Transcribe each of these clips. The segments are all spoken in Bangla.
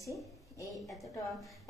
নিয়েছি। এই এতটা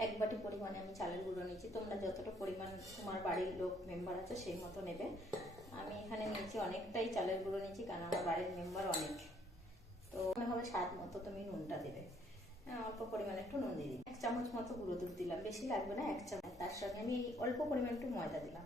1 বাটি পরিমাণে আমি চালের গুঁড়ো নিয়েছি। তোমরা যতটা পরিমাণ তোমার বাড়ির লোক মেম্বার আছে সেই মতো নেবে। আমি এখানে নিয়েছি অনেকটাই চালের গুঁড়ো নিয়েছি, কারণ আমার বাড়ির মেম্বার অনেক। তো মনে হবে স্বাদ মতো তুমি নুনটা দেবে। অল্প পরিমাণে একটু নুন দিয়ে দিই। 1 চামচ মতো গুঁড়ো দুধ দিলাম, বেশি লাগবে না, 1 চামচ। তার সঙ্গে আমি অল্প পরিমাণে একটু ময়দা দিলাম।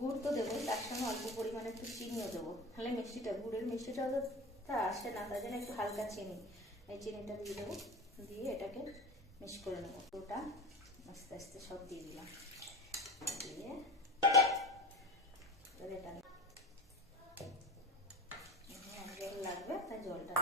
গুড় তো দেবোই, তার সঙ্গে অল্প পরিমাণে একটু চিনিও দেবো, তাহলে মিষ্টিটা গুড়ের মিষ্টিটা আসে না, তার জন্য একটু হালকা চিনি, এই চিনিটা দিয়ে দেবো। দিয়ে এটাকে মিক্স করে নেবো। ওটা আস্তে আস্তে সব দিয়ে দিলাম, দিয়ে এটা জল লাগবে, তাই জলটা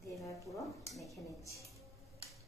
দিয়ে এবার পুরো মেখে নিচ্ছি।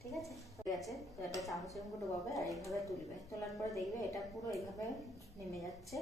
ঠিক আছে, হয়ে গেছে। তো এটা চামচের মতো ডোবাবে আর এইভাবে তুলবে। তোলার পরে দেখবে এটা পুরো এইভাবে নেমে যাচ্ছে,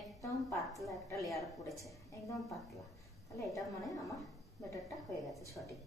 একদম পাতলা একটা লেয়ার পড়েছে, একদম পাতলা। তাহলে এটা মানে আমার ব্যাটারটা হয়ে গেছে সঠিক।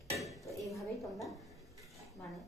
তো এইভাবেই তোমরা মানে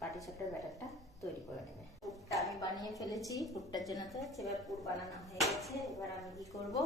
পাটিসাপটার ব্যাটারটা তৈরি করে নেবে। পুরটা আমি বানিয়ে ফেলেছি, পুরটার জন্য তো এবার পুর বানানো হয়ে গেছে। এবার আমি কি করব,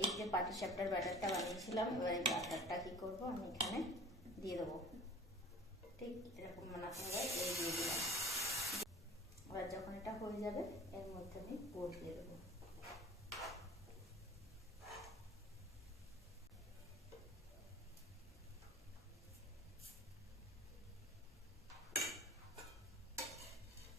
এই যে পাটিসাপটার ব্যাটারটা বানিয়েছিলাম, এবার এই ব্যাটারটা কি করব, আমি এখানে দিয়ে দেবো। ঠিক এরকম বানাতে হবে, এই দিয়ে দিলাম। এবার যখন এটা হয়ে যাবে এর মধ্যে আমি পুর দিয়ে দেবো।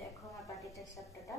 দেখো আমার পাটিসাপটাটা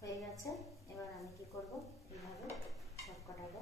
হয়ে গেছে। এবার আমি কি করব, এইভাবে সবকটাকে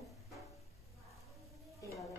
এইভাবে